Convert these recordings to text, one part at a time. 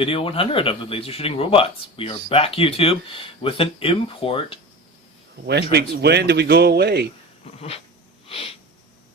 video 100 of the laser shooting robots. We are back, YouTube, with an import. When did we go away?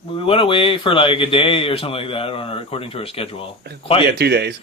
We went away for like a day or something like that, according to our schedule. Quiet. Yeah, 2 days.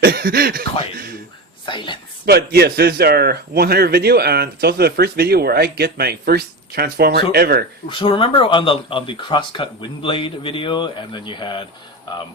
Quiet, you. Silence. But yes, this is our 100 video, and it's also the first video where I get my first Transformer ever. So remember on the crosscut Windblade video, and then you had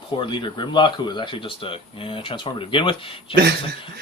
poor leader Grimlock, who was actually just a Transformer to begin with. Like,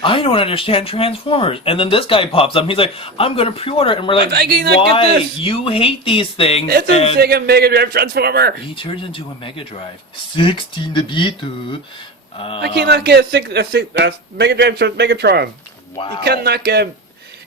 I don't understand Transformers. And then this guy pops up, and he's like, I'm going to pre-order it. And we're like, I cannot why? get this. You hate these things. It's a Sega Mega Drive Transformer. He turns into a Mega Drive. 16-bit. I cannot get a Mega Drive Megatron. Wow. You cannot get...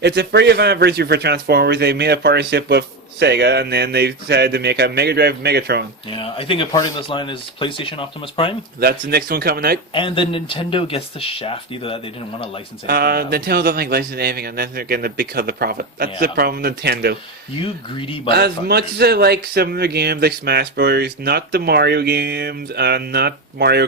It's a 30th anniversary for Transformers. They made a partnership with Sega, and then they decided to make a Mega Drive Megatron. Yeah, I think a part of this line is PlayStation Optimus Prime. That's the next one coming out. And then Nintendo gets the shaft. Either that, they didn't want to license anything. Nintendo doesn't like licensing anything, and then they're getting the big cut of the profit. That's the problem with Nintendo. You greedy motherfucker. As much as I like some of the games like Smash Bros., not the Mario games, not Mario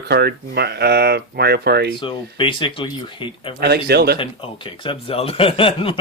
Kart, Mario Party. So basically, you hate everything. I like Zelda. Okay, except Zelda.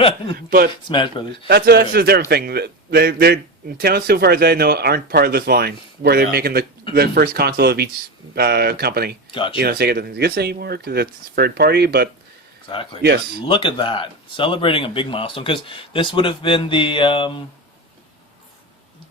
But Smash Brothers. That's a different thing. They're Nintendo, so far as I know, aren't part of this line where they're making the first console of each company. Gotcha. You know, Sega doesn't exist anymore because it's third party, but exactly. Yes. But look at that, celebrating a big milestone, because this would have been the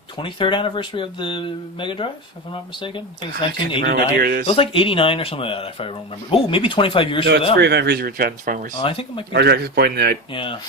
23rd anniversary of the Mega Drive, if I'm not mistaken. I think it's 1989. What year it is. It was like 89 or something like that, if I don't remember. Oh, maybe 25 years no, for it's them. 3 anniversary for Transformers. I think it might be. Our director's pointing out. Yeah.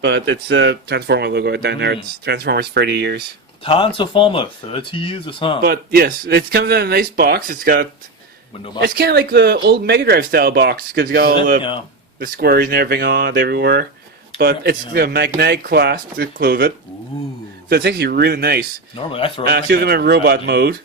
But it's a Transformer logo down there. It's Transformers 30 years. Transformer 30 years or something. But yes, it comes in a nice box. It's got window box. It's kind of like the old Mega Drive style box because it's got all the squares and everything on it everywhere. But it's a magnetic clasp to close it. Ooh. So it's actually really nice. Normally I throw it. So I'm in robot mode.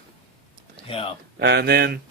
Yeah. And then,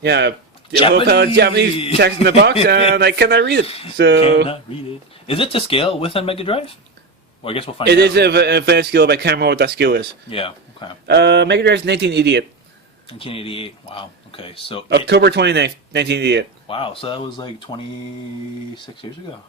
the whole Japanese text in the box, and I cannot read it. So cannot read it. Is it to scale with a Mega Drive? Well, I guess we'll find out. It is an infinite skill, but I can't remember what that skill is. Yeah, okay. Mega Drive's 1988. 1988, wow. Okay, so... October 29th, 1988. Wow, so that was like 26 years ago.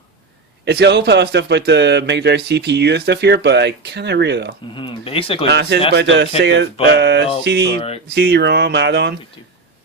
It's got a whole pile of stuff about the Mega Drive CPU and stuff here, but I cannot read it all. Basically, it says about the Sega CD-ROM add-on.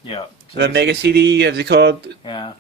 Yeah. The Mega CD, as it's called. Yeah.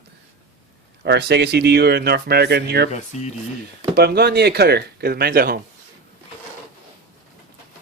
Or Sega CDU in North America and Europe. CD. But I'm going to need a cutter, because mine's at home.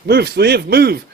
Move, sleeve, move!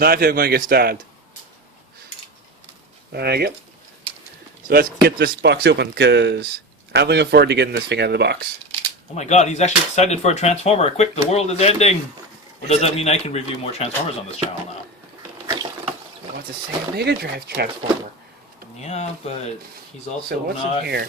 Not if I'm going to get stabbed. There you go. So let's get this box open, because I'm looking forward to getting this thing out of the box. Oh my god, he's actually excited for a Transformer. Quick, the world is ending! Well, does that mean I can review more Transformers on this channel now? What's a Sega Mega Drive Transformer? Yeah, but he's also what's not in here?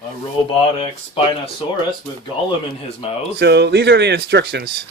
A robotic Spinosaurus with Gollum in his mouth. So these are the instructions.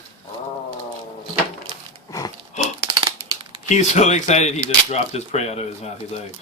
He's so excited he just dropped his prey out of his mouth. He's like,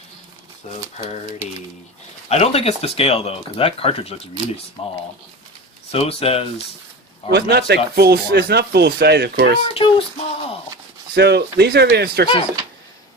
so pretty. I don't think it's to scale though, because that cartridge looks really small. So says our well, it's not like full. It's not full size, of course. You're too small. So these are the instructions.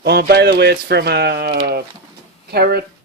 Oh, by the way, it's from Takara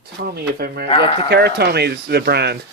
Tomy, if I'm right. Yeah, Takara Tomy is the brand.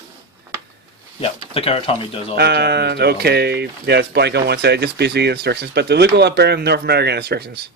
Yeah, Takara Tomy does all the Japanese stuff. Okay, yeah, it's blank on one side, just basically instructions, but they look a lot better than North American instructions.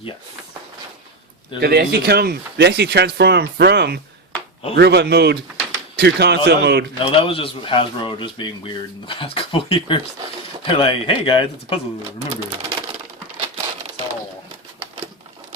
Yes. Because they actually transform from robot mode to console mode. No, that was just Hasbro just being weird in the past couple of years. They're like, hey guys, it's a puzzle, remember.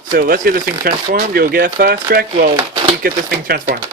So let's get this thing transformed. You'll get a fast track. Well, we get this thing transformed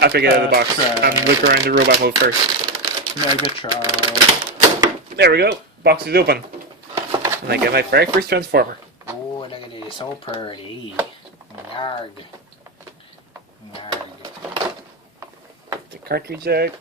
after I get out of the box and look around the robot mode first. Megatron. There we go. Box is open. And I get my very first Transformer. Oh, look at it. It's so pretty. Yarg. Yarg. The cartridge out.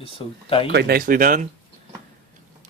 It's so tiny. Quite nicely done.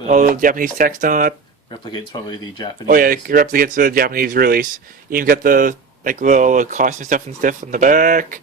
All the Japanese text on it. Replicates probably the Japanese. Oh yeah, it replicates the Japanese release. You even got the little caution stuff and stuff on the back.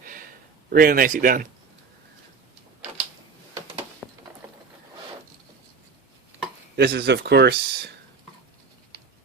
Really nicely done. This is, of course,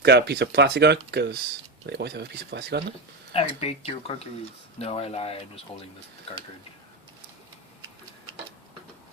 got a piece of plastic on it because they always have a piece of plastic on them. I baked you cookies. No, I lied. I'm just holding the cartridge.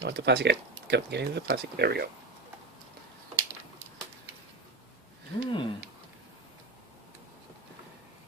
I want the plastic. Go, get into the plastic. There we go.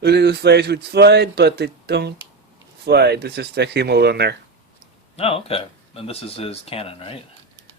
Look at those flares would slide, but they don't slide. There's just actually a mold on there. Oh, okay. And this is his cannon, right?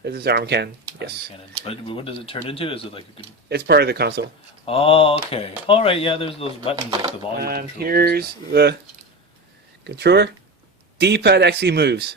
This is arm cannon. Yes. Arm cannon. But what does it turn into? Is it like a good... It's part of the console. Oh, okay. All right, yeah, there's those buttons like the volume And control here's stuff. the controller. D-pad actually moves.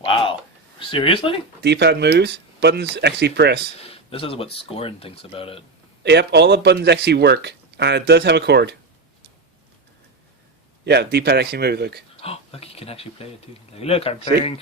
Wow. Seriously? D-pad moves. Buttons actually press. This is what Scorin thinks about it. Yep, all the buttons actually work. And it does have a cord. Yeah, D-pad actually moves, look. Oh, look, you can actually play it too. Like, Look, I'm playing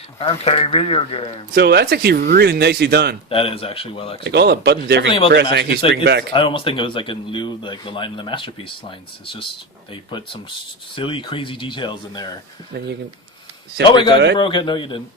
video games. So that's actually really nicely done. that is actually well executed. Like all the buttons there Something can about the press and actually master- it's spring like- back. I almost think it was like in lieu of like the line in the Masterpiece lines. It's just they put some silly, crazy details in there. Then you can Oh my separate god, that you out. broke it. No, you didn't.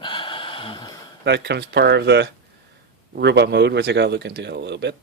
That comes part of the robot mode, which I gotta look into a little bit.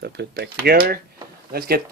So put it back together. Let's get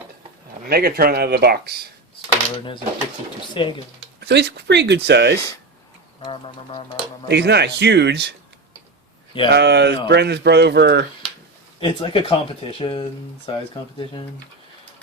Megatron out of the box. Scorin is addicted to Sega. So he's pretty good size. He's not huge. Yeah. no. Brendan's brought over. It's like a competition, size competition.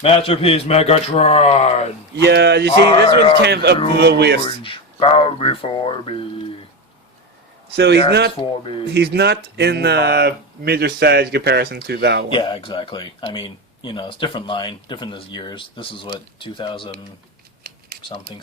Masterpiece Megatron! Yeah, you see, this one's kind of up to the waist. Bow before me. So he's Dance not. for me. He's not in major size comparison to that one. Yeah, exactly. I mean, you know, it's different line, different as years. This is what, 2000 something.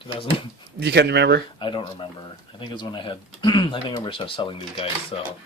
2000? You can't remember? I don't remember. I think it was when I had, I think we started selling these guys, so.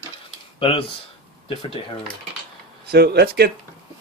But it was different era. So let's get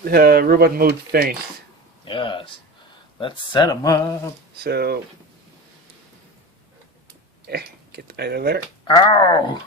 robot mode finished. Yes. Let's set them up. So. Get out of there. Ow!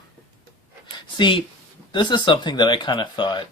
See, this is something that I kind of thought.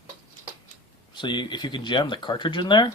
So if you can jam the cartridge in there,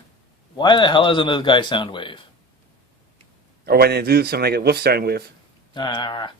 why the hell isn't this guy Soundwave? Or when they do something like a wolf sound wave. Ah,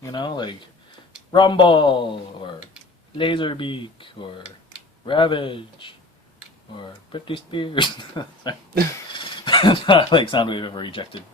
you know, like Rumble or Laserbeak or Ravage or Britney Spears. Not like Soundwave ever ejected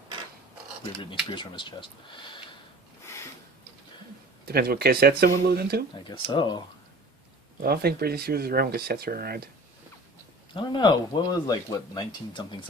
Britney Spears from his chest. Depends what cassette someone loads into. I guess so. Well, I don't think Britney Spears is around when cassettes are around. I don't know. What was like 19 something?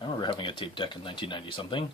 I remember having a tape deck in 1990 something.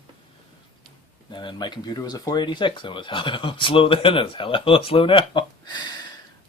And then my computer was a 486. It was hella slow then. It's hella slow now.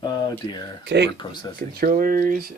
Oh dear. Okay. Word processing. Controllers.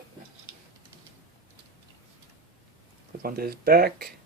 Put one to his back.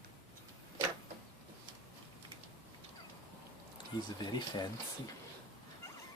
He's very fancy.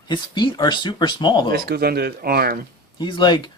His feet are super small though. This goes under his arm. He's like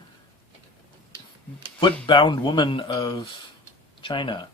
foot-bound woman of China.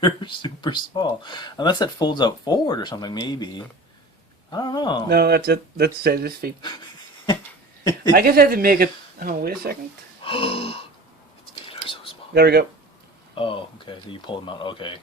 They're super small. Unless it folds out forward or something, maybe. I don't know. No, that's it. That's it. His feet. I guess I had to make it. Oh, wait a second. Its feet are so small. There we go. Oh, okay. So you pull them out. Okay.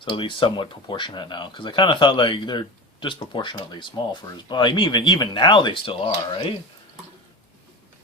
So at least somewhat proportionate now. Because I kind of thought like they're disproportionately small for his body. I mean, even now they still are, right?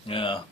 Yeah.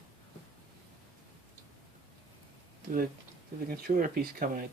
Did the controller piece come out?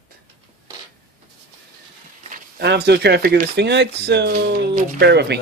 I'm still trying to figure this thing out, so bear with me.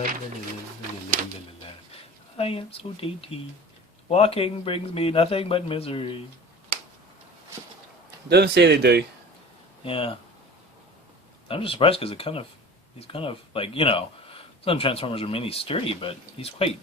I am so dainty. Walking brings me nothing but misery. Doesn't say they do. Yeah. I'm just surprised because he's kind of like, you know, some Transformers are mini sturdy, but he's quite.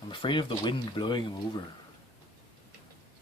I'm afraid of the wind blowing him over.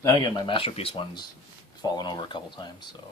Then again, my Masterpiece one's fallen over a couple times, so.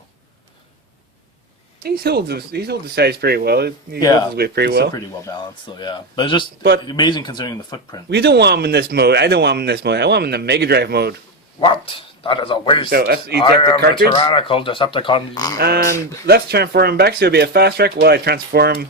He holds the size pretty well. He holds his weight pretty it's well. still pretty well balanced, so yeah. But it's just amazing considering the footprint. We don't want him in this mode. I don't want him in this mode. I want him in the Mega Drive mode. What? That is a waste. So let's eject the cartridge. I am a tyrannical Decepticon. And let's transform him back so it'll be a fast track while I transform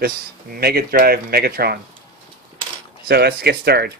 this Mega Drive Megatron. So let's get started.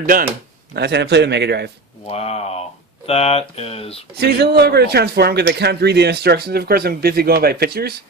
we're done. Now it's time to play the Mega Drive. Wow. That is. So he's a little awkward to transform because I can't read the instructions. Of course, I'm busy going by pictures.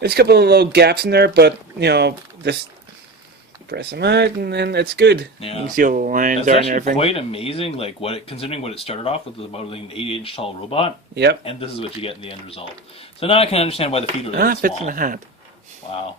There's a couple of little gaps in there, but, you know, just press them out and then it's good. Yeah. You can see all the lines That's are and actually everything. quite amazing, like considering what it started off with, was about an 8-inch tall robot, Yep. and this is what you get in the end result. So now I can understand why the feet are really Fits in small. the hat. Wow.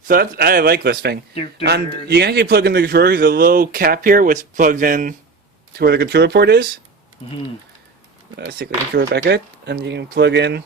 So that's, I like this thing. And you can actually plug in the controller. There's a little cap here which plugs in to where the controller port is. Mm-hmm. Let's take the controller back out, and you can plug in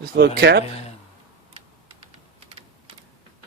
this little cap.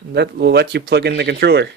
And that will let you plug in the controller,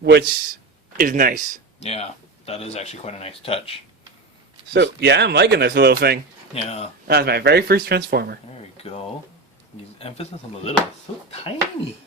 which is nice. Yeah, that is actually quite a nice touch. So, yeah, I'm liking this little thing. Yeah. That's my very first Transformer. There we go. Use emphasis on the little. It's so tiny.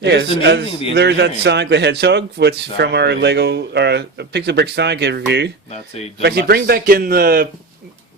Yes, It's amazing, the there's that engineering. Sonic the Hedgehog, which from our Exactly. Lego Pixel Brick Sonic review. That's a deluxe. Actually, bring back in the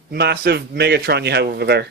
massive Megatron you have over there.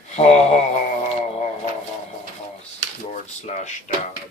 Lord slash dad.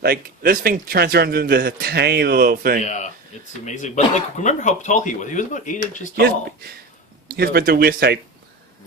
Like, this thing transforms into a tiny little thing. Yeah, it's amazing. But like, remember how tall he was? He was about 8 inches He was- tall. Here's about the waist height.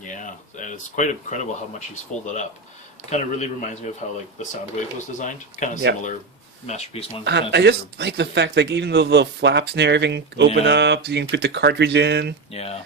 Yeah, and it's quite incredible how much he's folded up. Kind of really reminds me of how like the Soundwave was designed. Kind of Yeah. similar masterpiece one. And kinda I just similar. like the fact, like, even the little flaps and everything open Yeah. up, you can put the cartridge in. Yeah,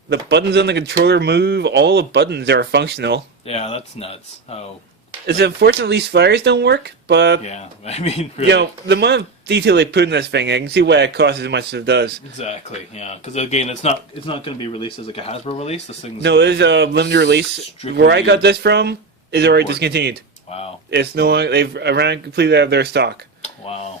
The buttons on the controller move, all the buttons are functional. yeah, that's nuts. Oh, It's unfortunate these flyers don't work, but, yeah. I mean, really. you know, the amount of detail they put in this thing, I can see why it costs as much as it does. Exactly. Yeah, because again, it's not going to be released as like a Hasbro release. This thing's No, it is a limited release. Strictly Where I got this from is already import. discontinued. wow, It's no longer, they've ran completely out of their stock. wow,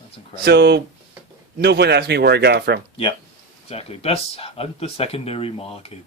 that's incredible. So, no point asking me where I got it from. yeah, exactly. Best on the secondary market.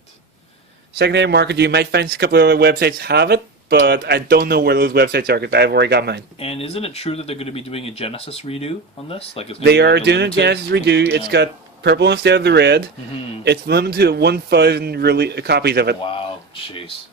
Secondary market, you might find a couple of other websites have it, but I don't know where those websites are because I've already got mine. And isn't it true that they're going to be doing a Genesis redo on this? Like it's gonna They be are like doing a limited- Genesis redo. It's Yeah. got purple instead of the red. Mhm. It's limited to 1,000 copies of it. Wow, jeez.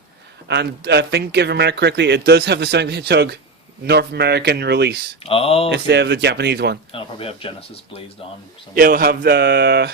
And I think, if I remember correctly, it does have the Sonic the Hedgehog North American release Oh, okay. instead of the Japanese one. And I'll probably have Genesis blazed on somewhere. It will have the...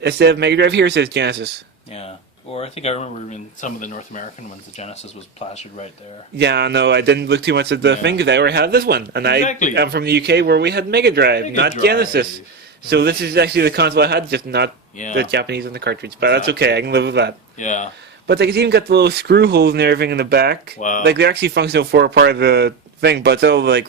Instead of Mega Drive here, it says Genesis. Yeah. Or I think I remember in some of the North American ones, the Genesis was plastered right there. Yeah, no, I didn't look too much at the Yeah. thing because I already had this one. And Exactly. I'm from the UK where we had Mega Drive, Mega not Drive. Genesis. So this is actually the console I had, just not Yeah. the Japanese on the cartridge. But that's Exactly. okay, I can live with that. Yeah. But like, it's even got the little screw holes and everything in the back. Wow. Like, they're actually functional for a part of the thing, but it's all like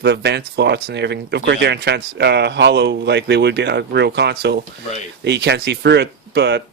the vent slots and everything. Of course, Yeah. they're in hollow like they would be on a real console. Right. That you can't see through it, but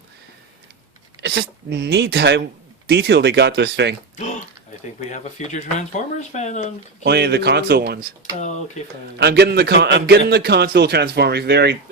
it's just neat how detailed they got this thing. I think we have a future Transformers fan on. Only the queue. console ones. Oh, okay, fine. I'm getting the console Transformers.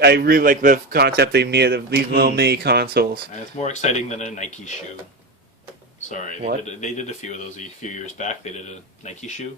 I really like the concept they made of these little Mm-hmm. mini consoles. And it's more exciting than a Nike shoe. Sorry, What? they did a few of those a few years back. They did a Nike shoe.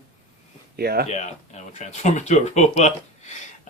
Yeah. Yeah, and it would transform into a robot.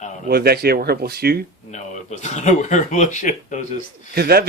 I don't know. Was it actually a wearable shoe? No, it was not a wearable shoe. It was just. Because that'd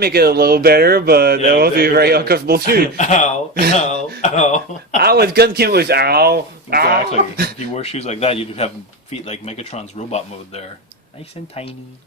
make it a little better, but Yeah, that would be a very exactly. uncomfortable shoe. Ow! Ow! Ow! Ow, his gun came was ow. Exactly. Ow. If you wore shoes like that, you'd have feet like Megatron's robot mode there. Nice and tiny.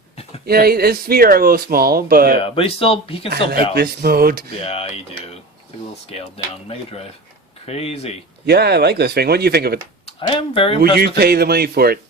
Yeah, his feet are a little small, but Yeah, but he can I still like balance. this mode. Yeah, you do. It's like a little scaled down Mega Drive. Crazy. Yeah, I like this thing. What do you think of it? I am very Would impressed you with pay the money for it?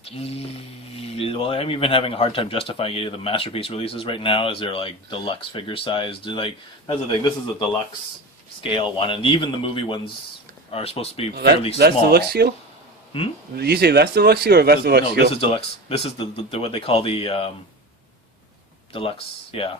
Well, I'm even having a hard time justifying any of the masterpiece releases right now, as they're like deluxe figure sized. Like that's the thing. This is a deluxe scale one, and even the movie ones are supposed to be fairly That's small. deluxe scale? Hmm? Did you say that's deluxe scale or that's deluxe No, scale? this is deluxe. This is the what they call the deluxe. Yeah,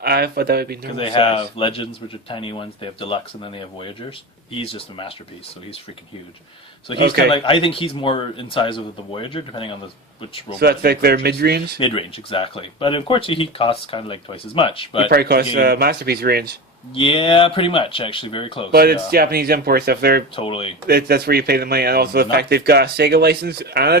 I thought that would be because normal they size. have Legends, which are tiny ones. They have deluxe, and then they have Voyagers. He's just a masterpiece, so he's freaking huge. So he's Okay. kind of like, I think he's more in size with the Voyager, depending on which robot. So that's you like their purchase. mid-range? Mid-range, exactly. But of course, he costs kind of like twice as much. But It probably costs again, Masterpiece range. yeah, pretty much, actually, very close. But yeah. it's Japanese import stuff. Totally. That's where you pay the money. And also the No. fact they've got a Sega license and a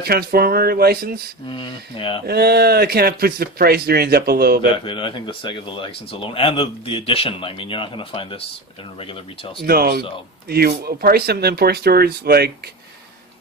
Transformer license. Yeah, It kind of puts the price range up a little exactly. And I think the Sega, the license alone, and the edition. I mean, you're not going to find this in a regular retail store. No. So. bit. You probably some import stores like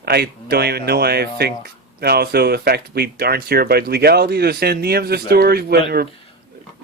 I don't even know. I think Also, the fact that we aren't sure about legalities of sending names to Exactly. stores when But- we're.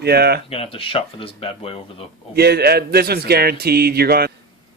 Yeah. You're gonna have to shop for this bad boy over the. Yeah, this one's guaranteed. You're going.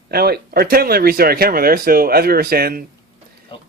Now, wait, our timeline restarted camera there, so as we were saying,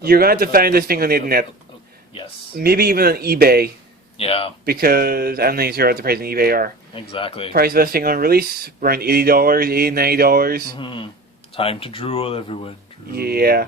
you're going to have to find this thing on the internet. Yes. Maybe even on eBay, Yeah. because I'm not even sure what the price on eBay are. Exactly. Price of this thing on release, around $80, $80, $90. Hmm. Time to drool, everyone. Drool, Yeah.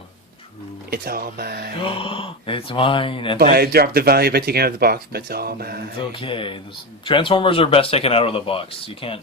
drool. It's all mine. It's mine. And But I dropped the value by taking it out of the box, but it's all mine. it's okay. Transformers are best taken out of the box. You can't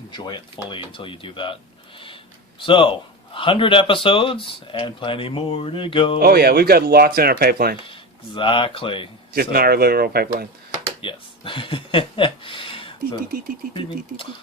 enjoy it fully until you do that. So, 100 episodes and plenty more to go. Oh yeah, we've got lots in our pipeline. Exactly. Just So- not our literal pipeline. Yes.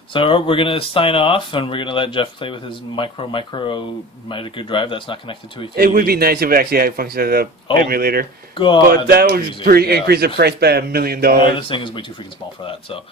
So we're gonna sign off, and we're gonna let Geoff play with his micro Mega Drive that's not connected to a TV. It would be nice if it actually had functions as an Oh, emulator. God, But that that'd would be easy, yeah. increase the price by $1 million. This thing is way too freaking small for that. So,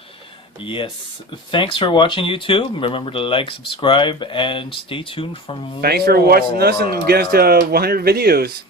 yes. Thanks for watching, YouTube. Remember to like, subscribe, and stay tuned for more. Thanks for watching us and get us to 100 videos.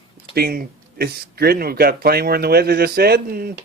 It's good, and we've got plenty more in the way, as I just said. And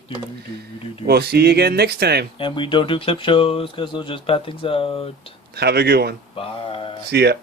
we'll see you again next time. And we don't do clip shows because they'll just pad things out. Have a good one. Bye. See ya.